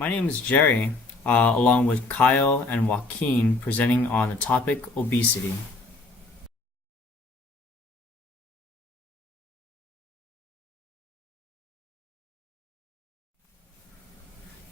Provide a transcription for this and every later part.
My name is Jerry, along with Kyle and Joaquin, presenting on the topic obesity.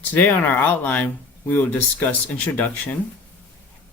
Today on our outline, we will discuss introduction,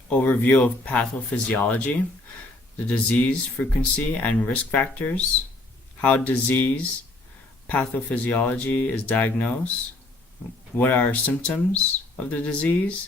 overview of pathophysiology, the disease frequency and risk factors, how disease pathophysiology is diagnosed, what are symptoms of the disease,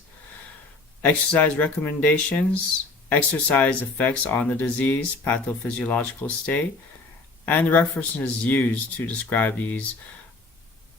exercise recommendations, exercise effects on the disease pathophysiological state, and the references used to describe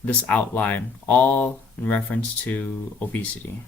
this outline, all in reference to obesity.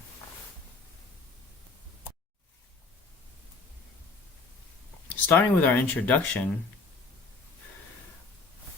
Starting with our introduction,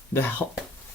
the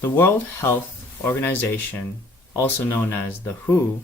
World Health Organization, also known as the WHO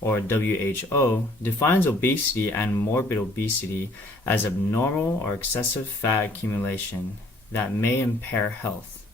or WHO, defines obesity and morbid obesity as abnormal or excessive fat accumulation that may impair health.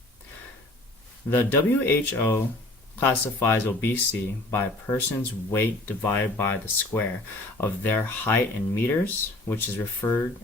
The WHO classifies obesity by a person's weight divided by the square of their height in meters, which is referenced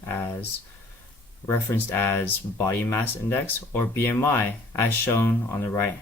as body mass index or BMI, as shown on the right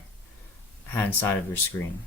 hand side of your screen.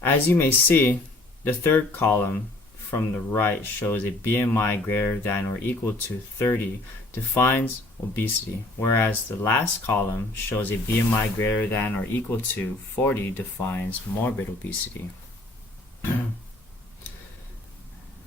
As you may see, the third column from the right shows a BMI greater than or equal to 30 defines obesity, whereas the last column shows a BMI greater than or equal to 40 defines morbid obesity.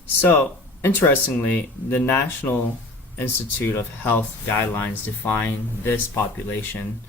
So, interestingly, the National Institute of Health guidelines define this population,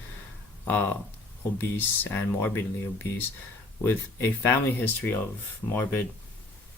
obese and morbidly obese, with a family history of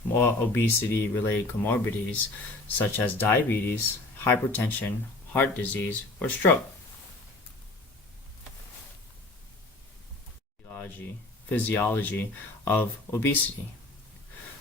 obesity-related comorbidities such as diabetes, hypertension, heart disease, or stroke. Physiology of obesity.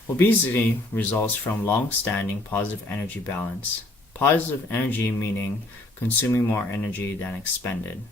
Obesity results from long-standing positive energy balance. Positive energy meaning consuming more energy than expended.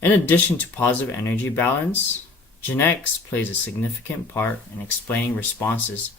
In addition to positive energy balance, genetics plays a significant part in explaining responses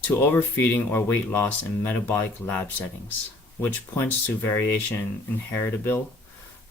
to overfeeding or weight loss in metabolic lab settings, which points to variation in inheritable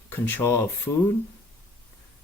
control of food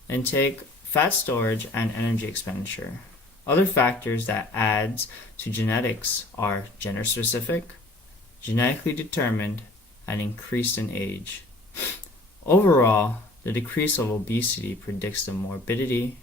intake, fat storage, and energy expenditure. Other factors that adds to genetics are gender-specific, genetically determined, and increased in age. Overall, the decrease of obesity predicts the morbidity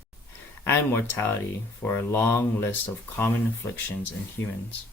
and mortality for a long list of common afflictions in humans.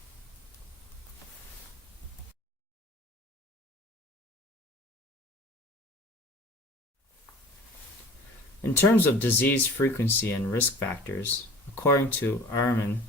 In terms of disease frequency and risk factors, according to Ehrman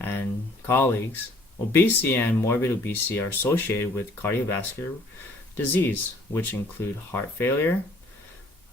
and colleagues, obesity and morbid obesity are associated with cardiovascular disease, which include heart failure,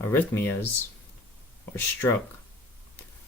arrhythmias, or stroke.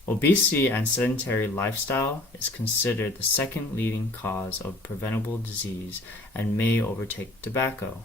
Obesity and sedentary lifestyle is considered the second leading cause of preventable disease and may overtake tobacco.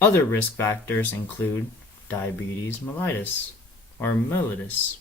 Other risk factors include diabetes mellitus or mellitus,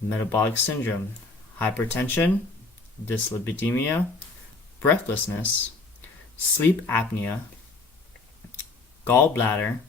metabolic syndrome, hypertension, dyslipidemia, breathlessness, sleep apnea, gallbladder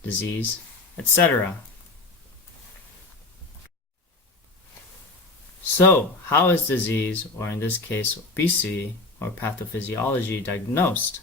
disease, etc. So, how is disease, or in this case obesity or pathophysiology, diagnosed?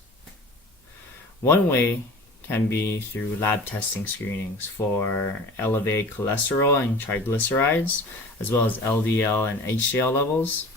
One way can be through lab testing screenings for elevated cholesterol and triglycerides, as well as LDL and HDL levels,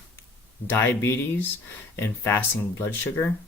diabetes and fasting blood sugar,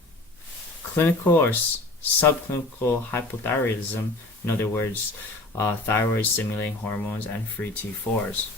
clinical or subclinical hypothyroidism, in other words, thyroid stimulating hormones and free T4s.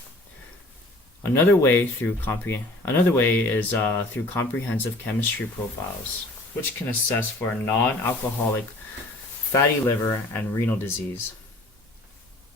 Another way is through comprehensive chemistry profiles, which can assess for non-alcoholic fatty liver and renal disease.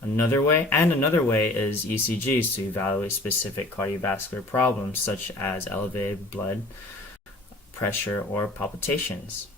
Another way is ECGs to evaluate specific cardiovascular problems such as elevated blood pressure or palpitations.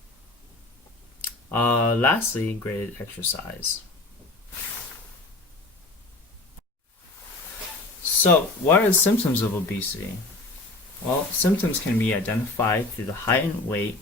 Lastly, graded exercise. So, what are the symptoms of obesity? Well, symptoms can be identified through the height and weight,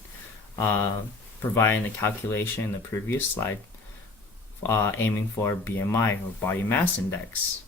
providing the calculation in the previous slide, aiming for BMI or body mass index.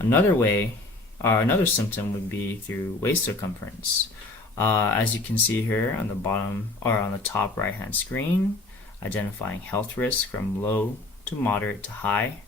Another symptom would be through waist circumference. As you can see here on the bottom or on the top right hand screen, identifying health risk from low to moderate to high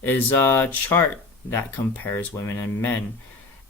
is a chart that compares women and men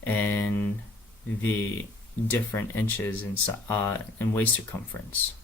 in the different inches in waist circumference,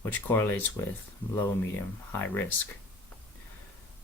which correlates with low, medium, high risk.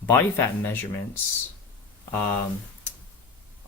Body fat measurements are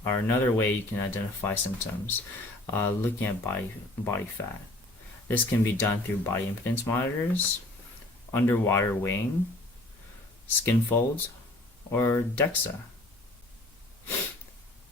another way you can identify symptoms, looking at body fat. This can be done through body impedance monitors, underwater weighing, skin folds, or DEXA.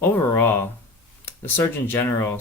Overall, the Surgeon General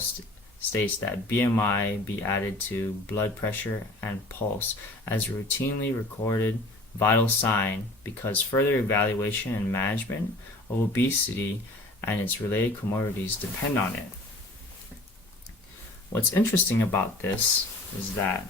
states that BMI be added to blood pressure and pulse as a routinely recorded vital sign because further evaluation and management of obesity and its related comorbidities depend on it. What's interesting about this is that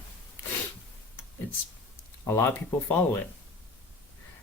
a lot of people follow it,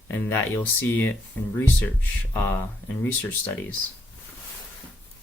and that you'll see it in research studies,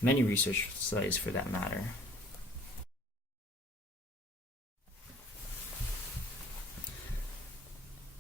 many research studies for that matter.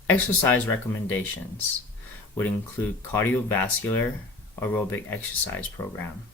Exercise recommendations would include cardiovascular aerobic exercise program.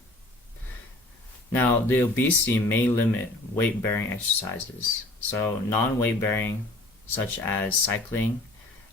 Now, the obesity may limit weight-bearing exercises, so non-weight-bearing such as cycling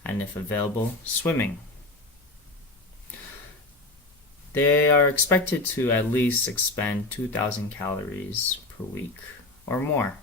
and, if available, swimming. They are expected to at least expend 2,000 calories per week or more.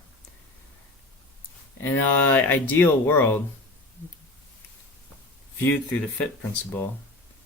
In an ideal world, viewed through the FIT principle,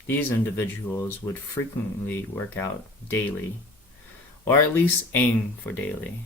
these individuals would frequently work out daily, or at least aim for daily.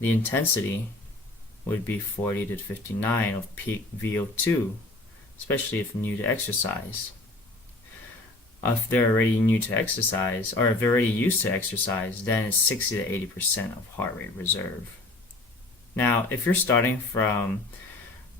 The intensity would be 40 to 59 of peak VO2, especially if new to exercise. If they're already new to exercise, or if they're already used to exercise, then it's 60 to 80% of heart rate reserve. Now, if you're starting from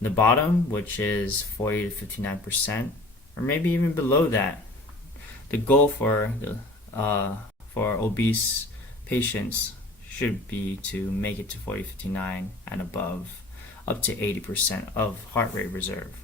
the bottom, which is 40 to 59%, or maybe even below that, the goal for obese patients should be to make it to 40, 59 and above, up to 80% of heart rate reserve.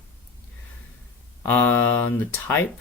The type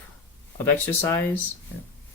of exercise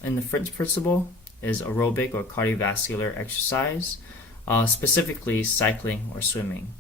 in the FIT principle is aerobic or cardiovascular exercise, specifically cycling or swimming.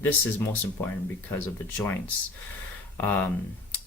This is most important because of the joints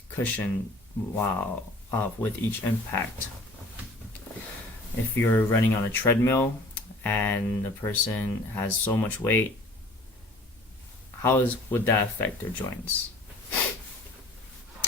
cushion while with each impact. If you're running on a treadmill and the person has so much weight, would that affect their joints?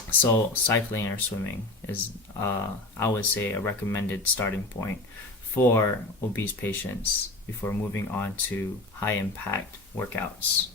So cycling or swimming is, I would say, a recommended starting point for obese patients before moving on to high impact workouts.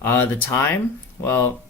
The time, well,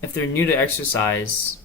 if they're new to exercise,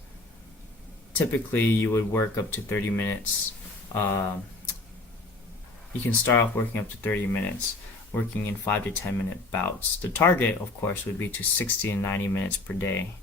typically you would work up to 30 minutes. You can start off working up to 30 minutes, working in 5 to 10 minute bouts. The target, of course, would be to 60 and 90 minutes per day.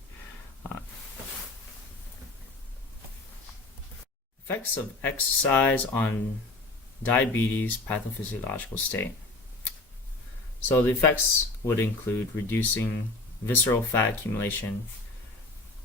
Effects of exercise on diabetes pathophysiological state. So the effects would include reducing visceral fat accumulation,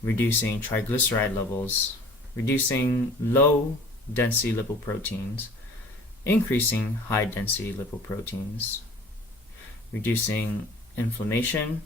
reducing triglyceride levels, reducing low density lipoproteins, increasing high density lipoproteins, reducing inflammation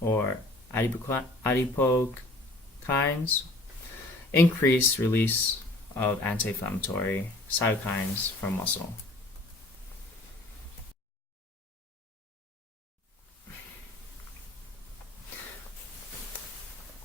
or adipokines, increased release of anti-inflammatory cytokines from muscle.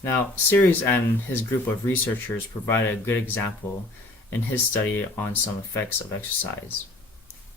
Now, Series and his group of researchers provided a good example in his study on some effects of exercise.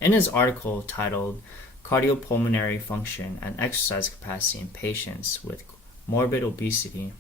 In his article titled Cardiopulmonary Function and Exercise Capacity in Patients with Morbid Obesity,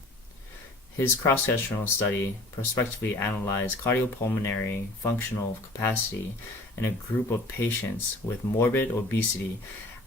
His cross-sectional study prospectively analyzed cardiopulmonary functional capacity in a group of patients with morbid obesity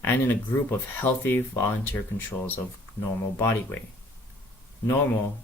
and in a group of healthy volunteer controls of normal body weight. Normal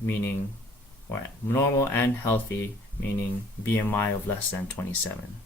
and healthy meaning BMI of less than 27.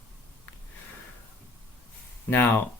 Now,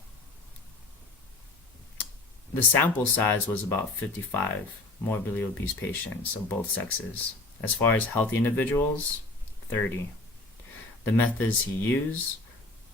the sample size was about 55 morbidly obese patients of both sexes. As far as healthy individuals, 30. The methods he used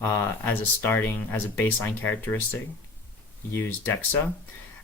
as a baseline characteristic used DEXA,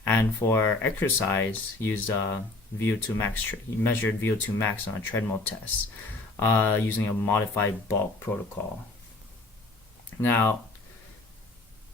and for exercise used VO2 max. He measured VO2 max on a treadmill test using a modified bulk protocol. Now,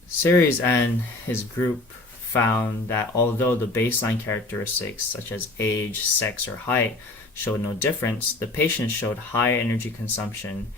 Series and his group found that although the baseline characteristics such as age, sex, or height showed no difference, the patients showed high energy consumption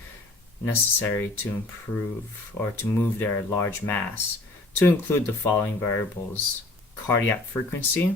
necessary to improve or to move their large mass, to include the following variables: cardiac frequency,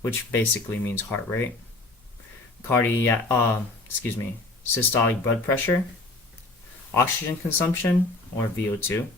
which basically means heart rate, systolic blood pressure, oxygen consumption or VO2,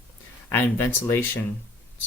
and ventilation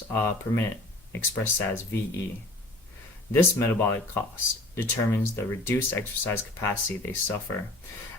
per minute, expressed as VE. This metabolic cost determines the reduced exercise capacity they suffer,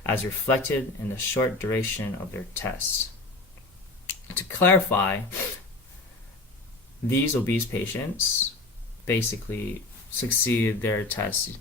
as reflected in the short duration of their tests. To clarify, these obese patients basically succeeded their tests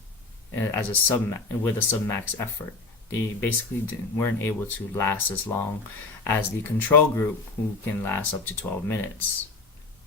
with a submax effort. They basically weren't able to last as long as the control group, who can last up to 12 minutes.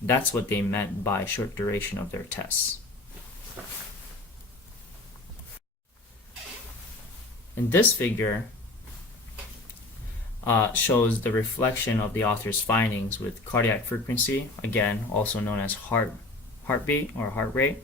That's what they meant by short duration of their tests. And this figure shows the reflection of the author's findings with cardiac frequency, again also known as heartbeat or heart rate,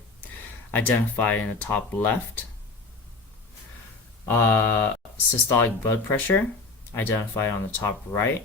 identified in the top left. Systolic blood pressure, identified on the top right.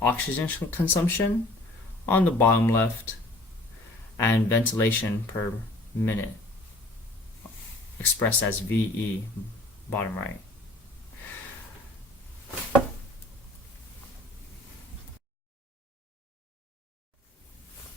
Oxygen consumption on the bottom left. And ventilation per minute, expressed as VE, bottom right.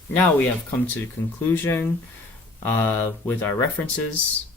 Now we have come to the conclusion with our references.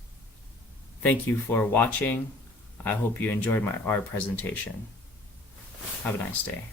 Thank you for watching. I hope you enjoyed our presentation. Have a nice day.